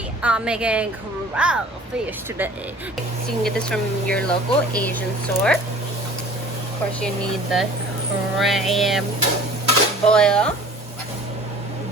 we are making crawfish today. So you can get this from your local Asian store. Of course, you need the crab oil,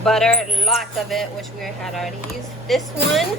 butter, lots of it, which we had already used. This one,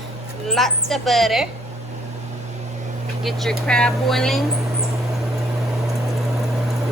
lots of butter. Get your crab boiling.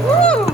Woo!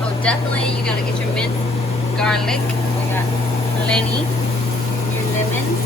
Oh, definitely, you gotta get your minced garlic. We got plenty. Your lemons.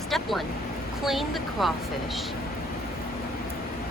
Step 1, clean the crawfish.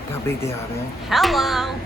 Look how big they are, man. Hello.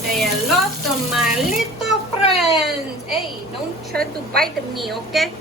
Say hello to my little friends. Hey, don't try to bite me, okay?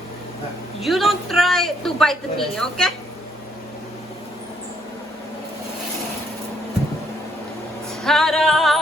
You don't try to bite me, okay? Ta-da!